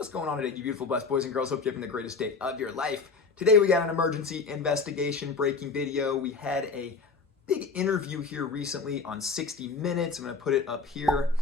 What's going on today, you beautiful, blessed boys and girls? Hope you're having the greatest day of your life. Today we got an emergency investigation breaking video. We had a big interview here recently on 60 Minutes. I'm going to put it up here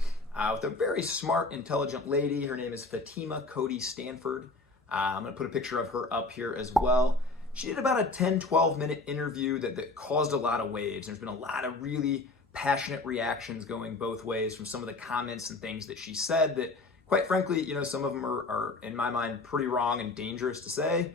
with a very smart, intelligent lady. Her name is Fatima Cody Stanford. I'm going to put a picture of her up here as well. She did about a 10-12 minute interview that caused a lot of waves. There's been a lot of really passionate reactions going both ways from some of the comments and things that she said that, quite frankly, some of them are in my mind pretty wrong and dangerous to say.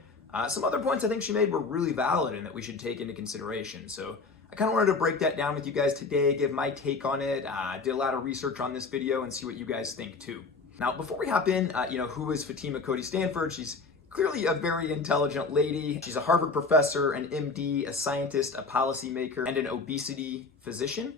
Some other points I think she made were really valid and that we should take into consideration. So I kind of wanted to break that down with you guys today, give my take on it. Did a lot of research on this video and see what you guys think too. Now, before we hop in, who is Fatima Cody Stanford? She's clearly a very intelligent lady. She's a Harvard professor, an MD, a scientist, a policymaker, and an obesity physician.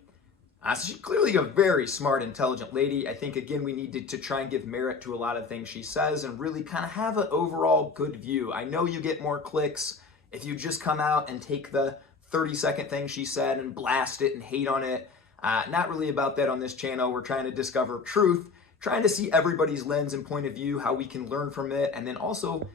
So she's clearly a very smart, intelligent lady. I think, again, we need to try and give merit to a lot of things she says and really kind of have an overall good view. I know you get more clicks if you just come out and take the 30-second thing she said and blast it and hate on it. Not really about that on this channel. We're trying to discover truth, trying to see everybody's lens and point of view, how we can learn from it, and then also,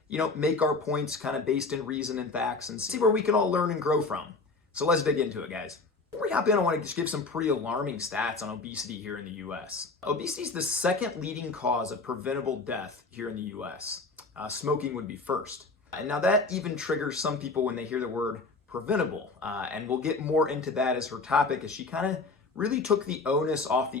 make our points kind of based in reason and facts and see where we can all learn and grow from. So let's dig into it, guys. Before we hop in, I want to just give some pretty alarming stats on obesity here in the US. Obesity is the second leading cause of preventable death here in the US. Smoking would be first. And now that even triggers some people when they hear the word preventable. And we'll get more into that as her topic, as she kind of really took the onus off the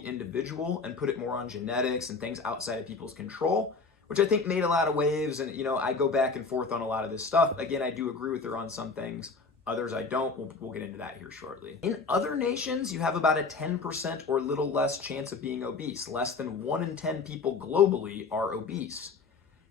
individual and put it more on genetics and things outside of people's control, which I think made a lot of waves. And, I go back and forth on a lot of this stuff. Again, I do agree with her on some things. Others I don't. We'll get into that here shortly. In other nations, you have about a 10% or little less chance of being obese. Less than 1 in 10 people globally are obese.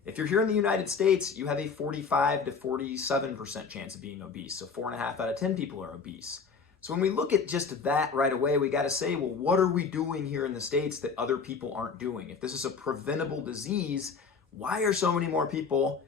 If you're here in the United States, you have a 45 to 47% chance of being obese. So 4.5 out of 10 people are obese. So when we look at just that right away, we got to say, well, what are we doing here in the States that other people aren't doing? If this is a preventable disease, why are so many more people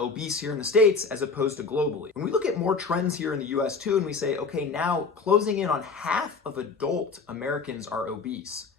obese here in the States as opposed to globally? When we look at more trends here in the US too, and we say, okay, now closing in on half of adult Americans are obese.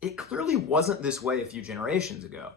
It clearly wasn't this way a few generations ago.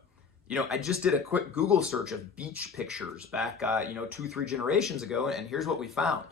I just did a quick Google search of beach pictures back, 2-3 generations ago, and here's what we found.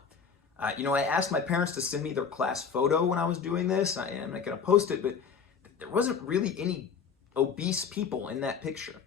I asked my parents to send me their class photo when I was doing this, and I'm not gonna post it, but there wasn't really any obese people in that picture.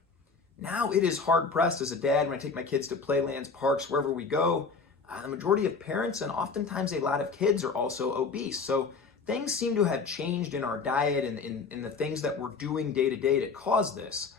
Now it is hard pressed as a dad when I take my kids to playlands, parks, wherever we go. The majority of parents and oftentimes a lot of kids are also obese. So things seem to have changed in our diet and in the things that we're doing day to day to cause this.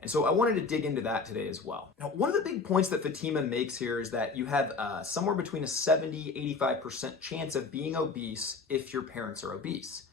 And so I wanted to dig into that today as well. Now, one of the big points that Fatima makes here is that you have somewhere between a 70-85% chance of being obese if your parents are obese.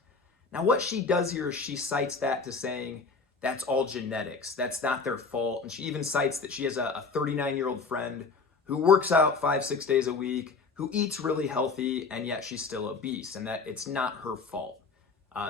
Now, what she does here is she cites that to saying, that's all genetics. That's not their fault. And she even cites that she has a 39-year-old friend who works out 5-6 days a week, who eats really healthy, and yet she's still obese, and that it's not her fault.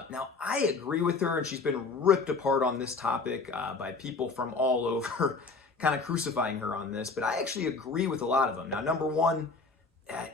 Now, I agree with her, and she's been ripped apart on this topic by people from all over, kind of crucifying her on this, but I actually agree with a lot of them. Now, number one,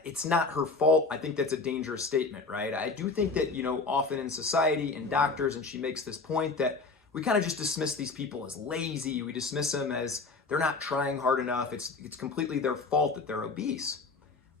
it's not her fault. I think that's a dangerous statement, right? I do think that, often in society and doctors, and she makes this point that we kind of just dismiss these people as lazy. We dismiss them as they're not trying hard enough. It's completely their fault that they're obese.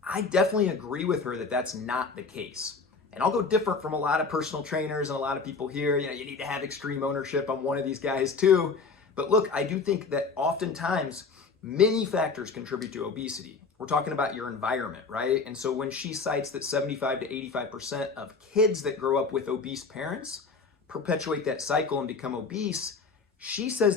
I definitely agree with her that that's not the case. And I'll go different from a lot of personal trainers and a lot of people here. You need to have extreme ownership. I'm one of these guys too. But look, I do think that oftentimes many factors contribute to obesity. We're talking about your environment, right? And so when she cites that 75 to 85% of kids that grow up with obese parents perpetuate that cycle and become obese, she says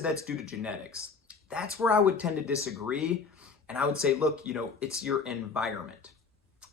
that's due to genetics. That's where I would tend to disagree. And I would say, look, it's your environment.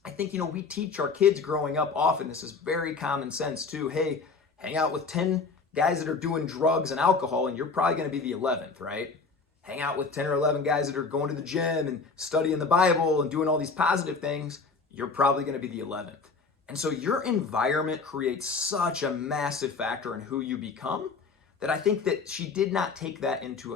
I think, we teach our kids growing up often, this is very common sense too. Hey, hang out with 10 guys that are doing drugs and alcohol and you're probably going to be the 11th, right? Hang out with 10 or 11 guys that are going to the gym and studying the Bible and doing all these positive things, you're probably going to be the 11th. And so your environment creates such a massive factor in who you become that I think that she did not take that into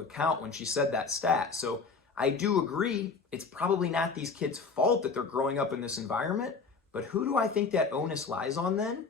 account when she said that stat. So I do agree, it's probably not these kids' fault that they're growing up in this environment, but who do I think that onus lies on then?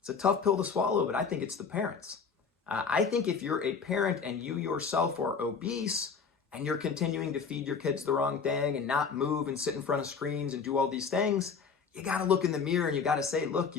It's a tough pill to swallow, but I think it's the parents. I think if you're a parent and you yourself are obese and you're continuing to feed your kids the wrong thing and not move and sit in front of screens and do all these things, you got to look in the mirror and you got to say, look,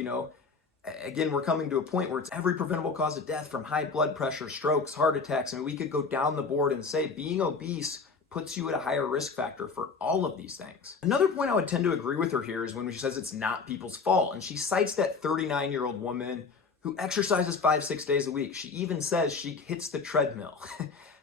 again, we're coming to a point where it's every preventable cause of death, from high blood pressure, strokes, heart attacks. I mean, we could go down the board and say being obese puts you at a higher risk factor for all of these things. Another point I would tend to agree with her here is when she says it's not people's fault. And she cites that 39-year-old woman who exercises 5-6 days a week. She even says she hits the treadmill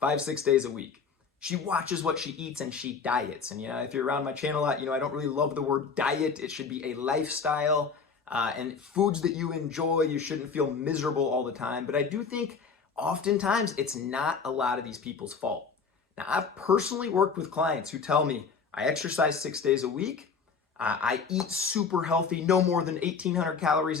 5-6 days a week. She watches what she eats and she diets. And if you're around my channel a lot, I don't really love the word diet. It should be a lifestyle. And foods that you enjoy, you shouldn't feel miserable all the time. But I do think oftentimes it's not a lot of these people's fault. Now, I've personally worked with clients who tell me, I exercise 6 days a week. I eat super healthy, no more than 1,800 calories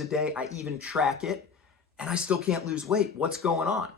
a day. I even track it, and I still can't lose weight. What's going on?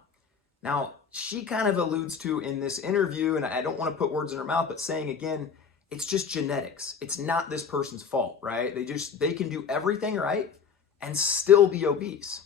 Now, she kind of alludes to in this interview, and I don't want to put words in her mouth, but saying again, it's just genetics. It's not this person's fault, right? They can do everything right and still be obese.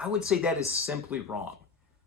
I would say that is simply wrong.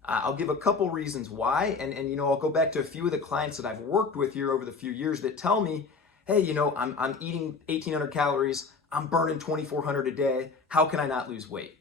I'll give a couple reasons why, and I'll go back to a few of the clients that I've worked with here over the few years that tell me, hey, I'm eating 1,800 calories, I'm burning 2,400 a day, how can I not lose weight?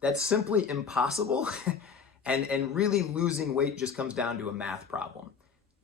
That's simply impossible, and really losing weight just comes down to a math problem.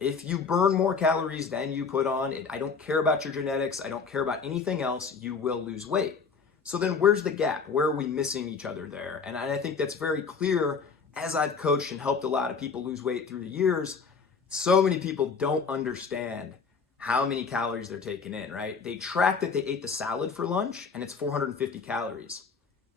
If you burn more calories than you put on, I don't care about your genetics, I don't care about anything else, you will lose weight. So then where's the gap? Where are we missing each other there? And I think that's very clear as I've coached and helped a lot of people lose weight through the years. So many people don't understand how many calories they're taking in, right? They track that they ate the salad for lunch and it's 450 calories.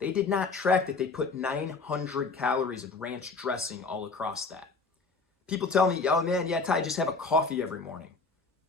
They did not track that they put 900 calories of ranch dressing all across that. People tell me, oh man, yeah, Ty, just have a coffee every morning.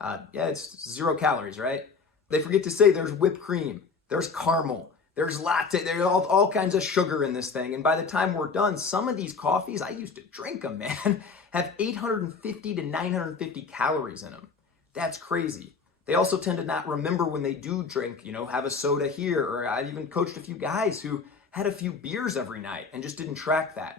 Yeah, it's 0 calories, right? They forget to say there's whipped cream, there's caramel, there's latte, there's all kinds of sugar in this thing. And by the time we're done, some of these coffees, I used to drink them, man, have 850 to 950 calories in them. That's crazy. They also tend to not remember when they do drink, have a soda here. Or I've even coached a few guys who had a few beers every night and just didn't track that.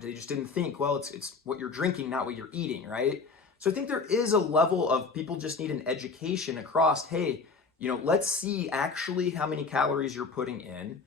They just didn't think, well, it's what you're drinking, not what you're eating, right? So I think there is a level of people just need an education across, hey, let's see actually how many calories you're putting in,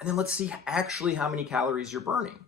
and then let's see actually how many calories you're burning.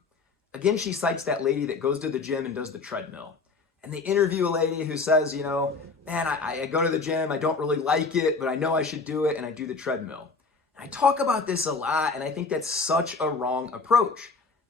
Again, she cites that lady that goes to the gym and does the treadmill. And they interview a lady who says, man, I go to the gym, I don't really like it, but I know I should do it, and I do the treadmill. I talk about this a lot, and I think that's such a wrong approach.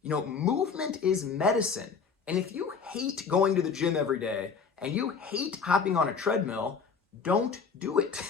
Movement is medicine. And if you hate going to the gym every day and you hate hopping on a treadmill, don't do it.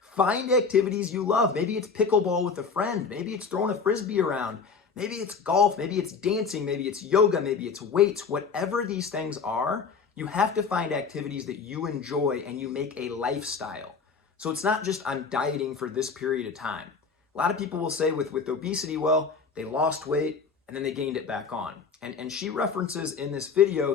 Find activities you love. Maybe it's pickleball with a friend. Maybe it's throwing a frisbee around. Maybe it's golf. Maybe it's dancing. Maybe it's yoga. Maybe it's weights. Whatever these things are, you have to find activities that you enjoy and you make a lifestyle. So it's not just I'm dieting for this period of time. A lot of people will say with obesity, well, they lost weight and then they gained it back on. And she references in this video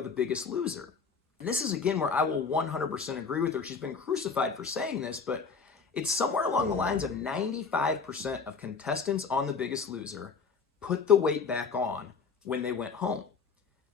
The Biggest Loser. And this is, again, where I will 100% agree with her. She's been crucified for saying this, but it's somewhere along the lines of 95% of contestants on The Biggest Loser put the weight back on when they went home.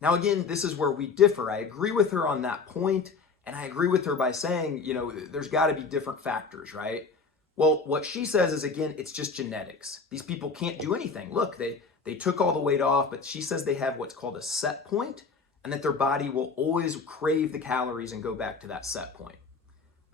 Now, again, this is where we differ. I agree with her on that point, and I agree with her by saying, there's got to be different factors, right? Well, what she says is, again, it's just genetics. These people can't do anything. Look, they took all the weight off, but she says they have what's called a set point, and that their body will always crave the calories and go back to that set point.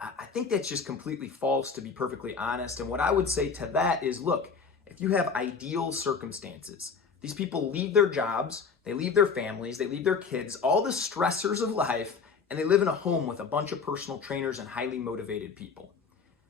I think that's just completely false, to be perfectly honest. And what I would say to that is, look, if you have ideal circumstances, these people leave their jobs, they leave their families, they leave their kids, all the stressors of life, and they live in a home with a bunch of personal trainers and highly motivated people.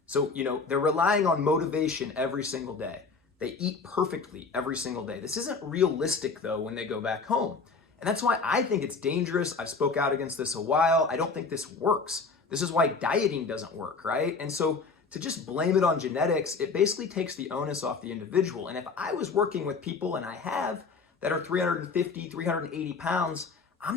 So, they're relying on motivation every single day. They eat perfectly every single day. This isn't realistic, though, when they go back home. And that's why I think it's dangerous. I've spoke out against this a while. I don't think this works. This is why dieting doesn't work, right? And so to just blame it on genetics, it basically takes the onus off the individual. And if I was working with people, and I have, that are 350, 380 pounds, I'm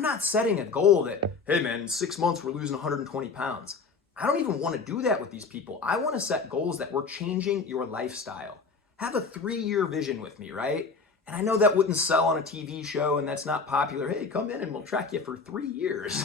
not setting a goal that, hey man, in 6 months we're losing 120 pounds. I don't even want to do that with these people. I want to set goals that we're changing your lifestyle. Have a 3-year vision with me, right? And I know that wouldn't sell on a TV show and that's not popular. Hey, come in and we'll track you for 3 years.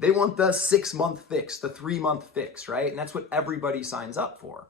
They want the 6-month fix, the 3-month fix, right? And that's what everybody signs up for.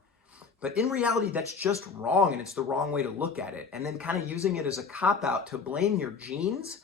But in reality, that's just wrong, and it's the wrong way to look at it. And then kind of using it as a cop-out to blame your genes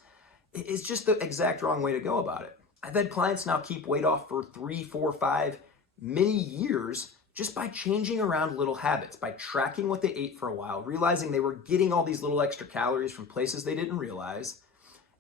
is just the exact wrong way to go about it. I've had clients now keep weight off for 3, 4, 5, many years just by changing around little habits, by tracking what they ate for a while, realizing they were getting all these little extra calories from places they didn't realize,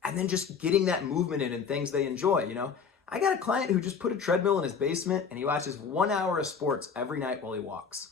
and then just getting that movement in and things they enjoy. I got a client who just put a treadmill in his basement and he watches 1 hour of sports every night while he walks.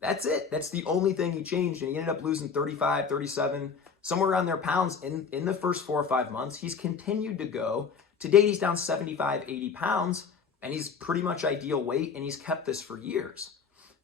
That's it. That's the only thing he changed, and he ended up losing 35, 37, somewhere around there pounds in the first 4 or 5 months. He's continued to go. To date, he's down 75, 80 pounds, and he's pretty much ideal weight, and he's kept this for years.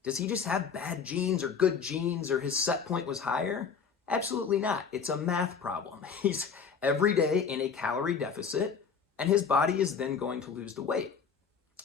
Does he just have bad genes or good genes, or his set point was higher? Absolutely not. It's a math problem. He's every day in a calorie deficit, and his body is then going to lose the weight.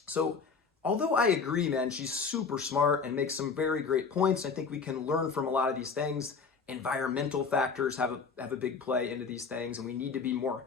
So although I agree, man, she's super smart and makes some very great points. I think we can learn from a lot of these things. Environmental factors have a big play into these things, and we need to be more,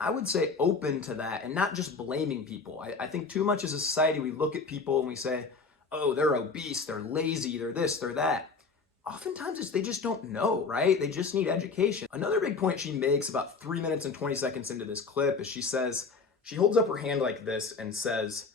I would say, open to that and not just blaming people. I think too much as a society, we look at people and we say, oh, they're obese, they're lazy, they're this, they're that. Oftentimes they just don't know, right? They just need education. Another big point she makes about 3 minutes and 20 seconds into this clip is she holds up her hand like this and says,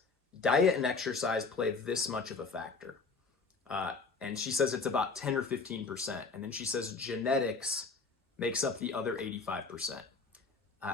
diet and exercise play this much of a factor. And she says it's about 10 or 15%. And then she says genetics makes up the other 85%.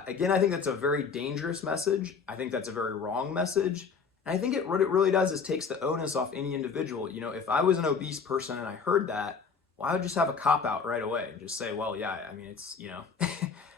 Again, I think that's a very dangerous message. I think that's a very wrong message. And I think what it really does is takes the onus off any individual. If I was an obese person and I heard that, well, I would just have a cop-out right away and just say, well, yeah, I mean, it's,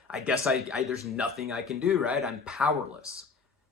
I guess there's nothing I can do, right? I'm powerless.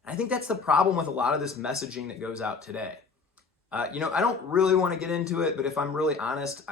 I think that's the problem with a lot of this messaging that goes out today. I don't really want to get into it, but if I'm really honest,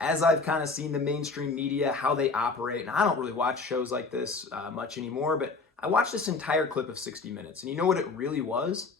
as I've kind of seen the mainstream media, how they operate, and I don't really watch shows like this much anymore, but I watched this entire clip of 60 Minutes, and you know what it really was?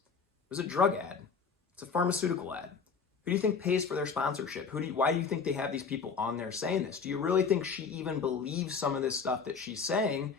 It was a drug ad. It's a pharmaceutical ad. Who do you think pays for their sponsorship? Why do you think they have these people on there saying this? Do you really think she even believes some of this stuff that she's saying?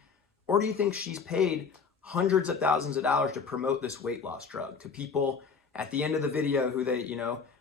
Or do you think she's paid hundreds of thousands of dollars to promote this weight loss drug to people at the end of the video who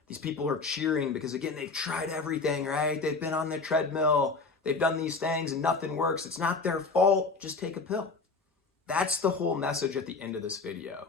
these people are cheering because, again, they've tried everything, right? They've been on the treadmill. They've done these things and nothing works. It's not their fault. Just take a pill. That's the whole message at the end of this video.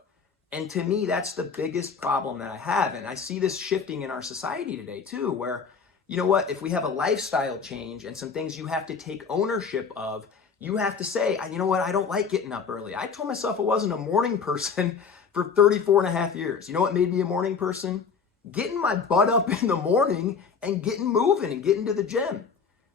And to me, that's the biggest problem that I have. And I see this shifting in our society today too, where, if we have a lifestyle change and some things you have to take ownership of, you have to say, I don't like getting up early. I told myself I wasn't a morning person for 34 and a half years. You know what made me a morning person? Getting my butt up in the morning and getting moving and getting to the gym.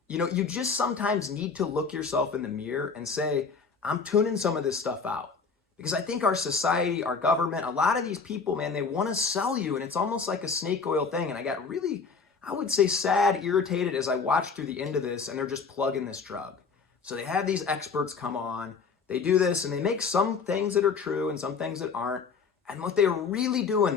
You just sometimes need to look yourself in the mirror and say, I'm tuning some of this stuff out. Because I think our society, our government, a lot of these people, man, they want to sell you, and it's almost like a snake oil thing. And I got really, I would say, sad, irritated as I watched through the end of this, and they're just plugging this drug. So they have these experts come on, they do this, and they make some things that are true and some things that aren't. And what they're really doing,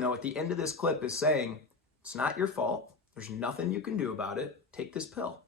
though, at the end of this clip is saying, it's not your fault. There's nothing you can do about it. Take this pill,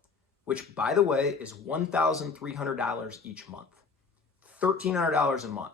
which, by the way, is $1,300 each month, $1,300 a month.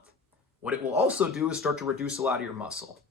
What it will also do is start to reduce a lot of your muscle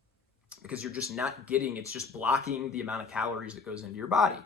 because you're just not getting, it's just blocking the amount of calories that goes into your body.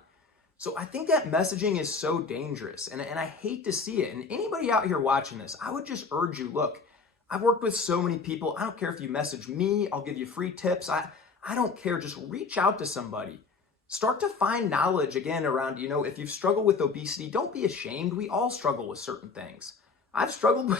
So I think that messaging is so dangerous, and I hate to see it. And anybody out here watching this, I would just urge you, look, I've worked with so many people. I don't care if you message me, I'll give you free tips. I don't care. Just reach out to somebody. Start to find knowledge again around, if you've struggled with obesity, don't be ashamed. We all struggle with certain things. I've struggled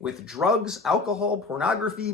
with drugs, alcohol, pornography.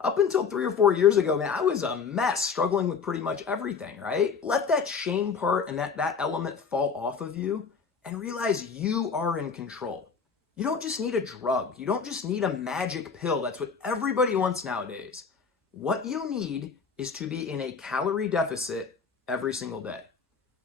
Up until 3 or 4 years ago, man, I was a mess, struggling with pretty much everything, right? Let that shame part and that element fall off of you and realize you are in control. You don't just need a drug. You don't just need a magic pill. That's what everybody wants nowadays. What you need is to be in a calorie deficit every single day.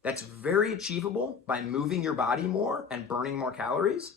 That's very achievable by moving your body more and burning more calories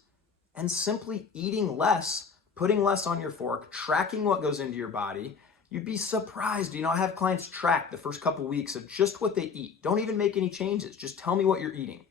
and simply eating less, putting less on your fork, tracking what goes into your body. You'd be surprised. I have clients track the first couple weeks of just what they eat. Don't even make any changes. Just tell me what you're eating.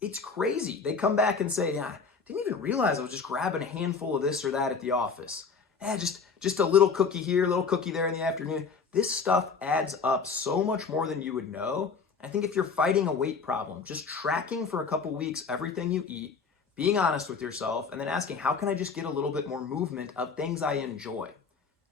It's crazy. They come back and say, yeah, I didn't even realize I was just grabbing a handful of this or that at the office. Yeah, just a little cookie here, a little cookie there in the afternoon. This stuff adds up so much more than you would know. I think if you're fighting a weight problem, just tracking for a couple weeks everything you eat, being honest with yourself, and then asking, how can I just get a little bit more movement of things I enjoy?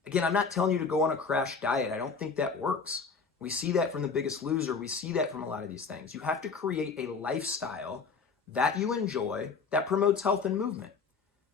Again, I'm not telling you to go on a crash diet. I don't think that works. We see that from The Biggest Loser. We see that from a lot of these things. You have to create a lifestyle that you enjoy that promotes health and movement.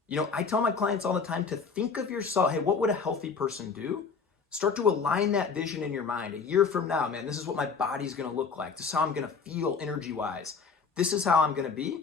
You know, I tell my clients all the time to think of yourself, hey, what would a healthy person do? Start to align that vision in your mind. A year from now, man, this is what my body's gonna look like. This is how I'm gonna feel energy-wise. This is how I'm gonna be.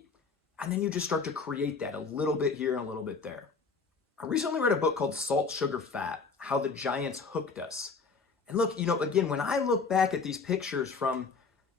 And then you just start to create that a little bit here and a little bit there. I recently read a book called Salt, Sugar, Fat, How the Giants Hooked Us. And look, you know, again, when I look back at these pictures from,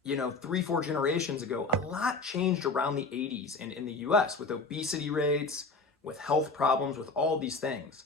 3-4 generations ago, a lot changed around the 80s in the US with obesity rates, with health problems, with all these things.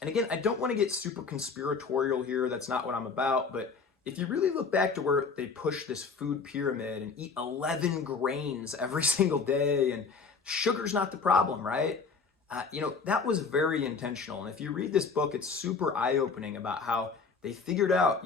And again, I don't want to get super conspiratorial here. That's not what I'm about. But if you really look back to where they push this food pyramid and eat 11 grains every single day, and sugar's not the problem, right? That was very intentional. And if you read this book, it's super eye-opening about how they figured out,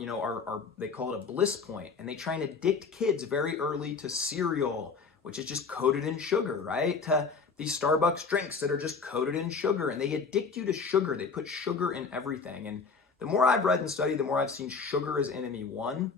they call it a bliss point, and they try and addict kids very early to cereal, which is just coated in sugar, right? To these Starbucks drinks that are just coated in sugar, and they addict you to sugar. They put sugar in everything. And the more I've read and studied, the more I've seen sugar as enemy one.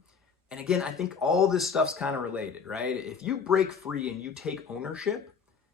And again, I think all this stuff's kind of related, right? If you break free and you take ownership,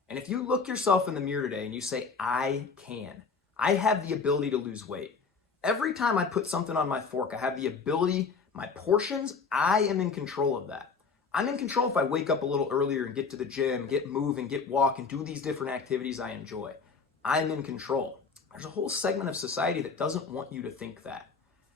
and if you look yourself in the mirror today and you say, I have the ability to lose weight. Every time I put something on my fork, I have the ability, my portions, I am in control of that. I'm in control if I wake up a little earlier and get to the gym, get moving, get walking, do these different activities I enjoy. I'm in control. There's a whole segment of society that doesn't want you to think that.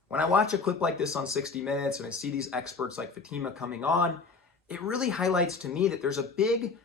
When I watch a clip like this on 60 Minutes and I see these experts like Fatima coming on, it really highlights to me that there's a big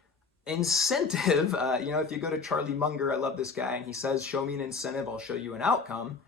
incentive. If you go to Charlie Munger, I love this guy, and he says, show me an incentive, I'll show you an outcome.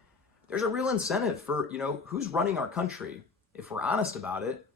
There's a real incentive for, who's running our country. If we're honest about it,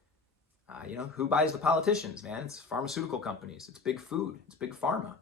who buys the politicians, man? It's pharmaceutical companies. It's big food. It's big pharma.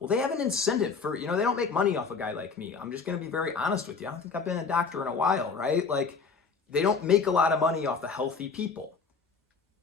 Well, they have an incentive for, they don't make money off a guy like me. I'm just going to be very honest with you. I don't think I've been a doctor in a while, right? Like, they don't make a lot of money off the healthy people.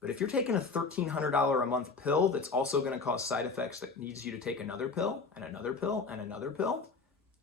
But if you're taking a $1,300 a month pill that's also going to cause side effects that needs you to take another pill and another pill and another pill,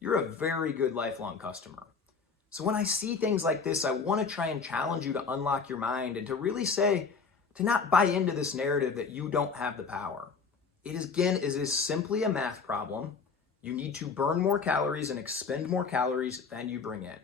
you're a very good lifelong customer. So when I see things like this, I want to try and challenge you to unlock your mind and to really say, to not buy into this narrative that you don't have the power. It is simply a math problem. You need to burn more calories and expend more calories than you bring in.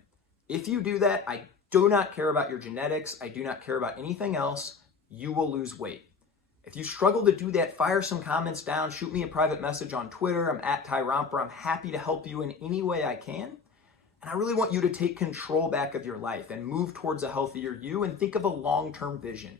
If you do that, I do not care about your genetics. I do not care about anything else. You will lose weight. If you struggle to do that, fire some comments down. Shoot me a private message on Twitter. I'm at Ty Romper. I'm happy to help you in any way I can. And I really want you to take control back of your life and move towards a healthier you and think of a long-term vision.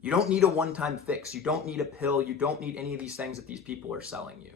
You don't need a one-time fix. You don't need a pill. You don't need any of these things that these people are selling you.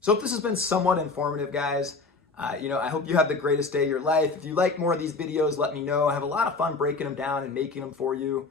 So if this has been somewhat informative, guys, I hope you have the greatest day of your life. If you like more of these videos, let me know. I have a lot of fun breaking them down and making them for you.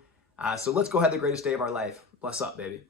So let's go have the greatest day of our life. Bless up, baby.